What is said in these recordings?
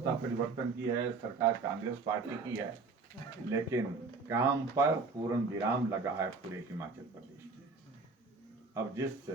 सत्ता परिवर्तन की है, सरकार कांग्रेस पार्टी की है, लेकिन काम पर पूर्ण विराम लगा है पूरे हिमाचल प्रदेश में। अब जिस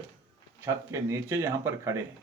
छत के नीचे यहाँ पर खड़े हैं,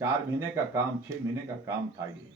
4 महीने का काम, 6 महीने का काम था ये,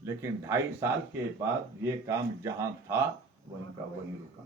लेकिन 2.5 साल के बाद ये काम जहां था वहीं का वहीं रुका।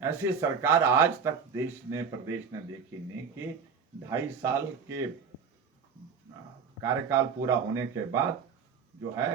ऐसी सरकार आज तक देश ने, प्रदेश ने देखी नहीं कि 2.5 साल के कार्यकाल पूरा होने के बाद जो है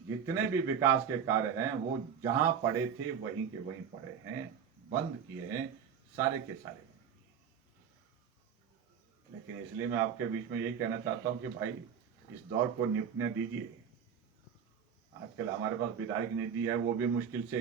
जितने भी विकास के कार्य हैं वो जहां पड़े थे वहीं के वहीं पड़े हैं, बंद किए हैं, सारे के सारे बंद किए। लेकिन इसलिए मैं आपके बीच में यही कहना चाहता हूं कि भाई इस दौर को निपटने दीजिए। आजकल हमारे पास विधायक निधि है, वो भी मुश्किल से,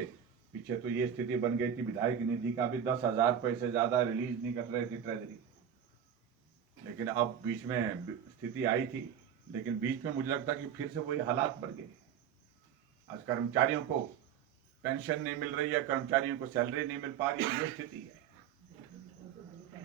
पीछे तो ये स्थिति बन गई थी विधायक निधि का भी 10,000 रुपए से ज्यादा रिलीज नहीं कर रहे थे ट्रेजरी। लेकिन अब बीच में स्थिति आई थी, लेकिन बीच में मुझे लगता कि फिर से वही हालात बढ़ गए। आज कर्मचारियों को पेंशन नहीं मिल रही है, कर्मचारियों को सैलरी नहीं मिल पा रही है, ये स्थिति है।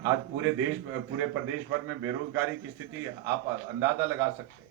आज पूरे प्रदेश भर में बेरोजगारी की स्थिति आप अंदाजा लगा सकते हैं।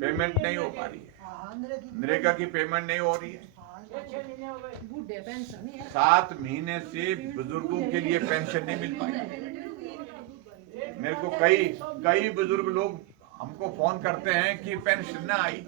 पेमेंट नहीं हो पा रही है, नरेगा की पेमेंट नहीं हो रही है। 7 महीने से बुजुर्गों के लिए पेंशन नहीं मिल पाई। मेरे को कई बुजुर्ग लोग हमको फोन करते हैं कि पेंशन ना आई,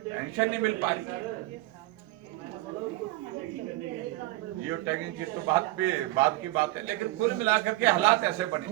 पेंशन नहीं मिल पा रही। जियो टैगिंग की तो बात की बात है, लेकिन कुल मिलाकर के हालात ऐसे बने।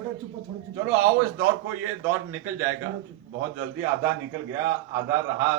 चलो आओ इस दौर को, ये दौर निकल जाएगा बहुत जल्दी। आधा निकल गया, आधा रहा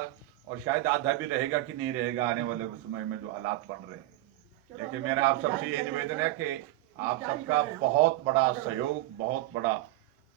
और शायद आधा भी रहेगा कि नहीं रहेगा आने वाले समय में जो हालात बन रहे हैं। लेकिन मेरा आप सबसे ये निवेदन है कि आप सबका बहुत बड़ा सहयोग, बहुत बड़ा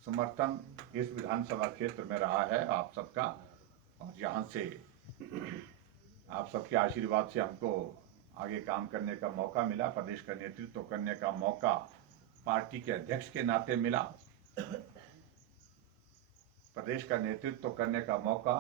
समर्थन इस विधानसभा क्षेत्र में रहा है आप सबका, और यहाँ से आप सबके आशीर्वाद से हमको आगे काम करने का मौका मिला, प्रदेश का नेतृत्व करने का मौका पार्टी के अध्यक्ष के नाते मिला, प्रदेश का नेतृत्व करने का मौका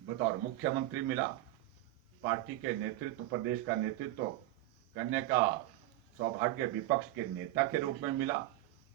बतौर मुख्यमंत्री मिला, पार्टी के नेतृत्व, प्रदेश का नेतृत्व करने का सौभाग्य विपक्ष के नेता के रूप में मिला।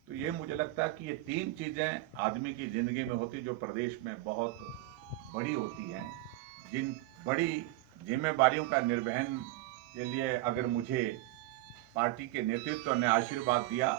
तो ये मुझे लगता है कि ये 3 चीजें आदमी की जिंदगी में होती जो प्रदेश में बहुत बड़ी होती हैं। जिन बड़ी जिम्मेदारियों का निर्वहन के लिए अगर मुझे पार्टी के नेतृत्व ने आशीर्वाद दिया,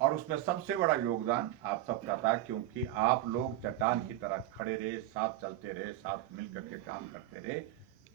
और उसमें सबसे बड़ा योगदान आप सबका था, क्योंकि आप लोग चट्टान की तरह खड़े रहे, साथ चलते रहे, साथ मिल करके काम करते रहे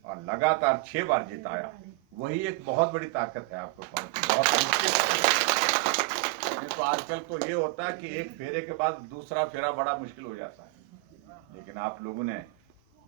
और लगातार 6 बार जिताया। वही एक बहुत बड़ी ताकत है आपको, बहुत तो आजकल तो ये होता है कि एक फेरे के बाद दूसरा फेरा बड़ा मुश्किल हो जाता है, लेकिन आप लोगों ने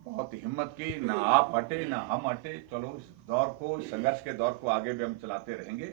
बहुत हिम्मत की, ना आप हटे ना हम हटे। चलो इस दौर को, संघर्ष के दौर को आगे भी हम चलाते रहेंगे,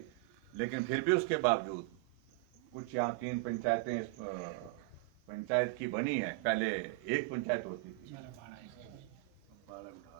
लेकिन फिर भी उसके बावजूद कुछ यहाँ 3 पंचायतें इस पंचायत की बनी है, पहले एक पंचायत होती थी।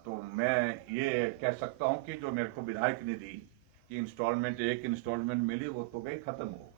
तो मैं ये कह सकता हूँ कि जो मेरे को विधायक निधि की एक इंस्टॉलमेंट मिली वो तो गई, खत्म हो।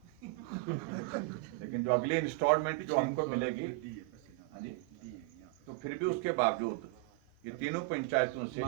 लेकिन जो अगली इंस्टॉलमेंट जो हमको मिलेगी, हाँ जी, तो फिर भी उसके बावजूद ये तीनों पंचायतों से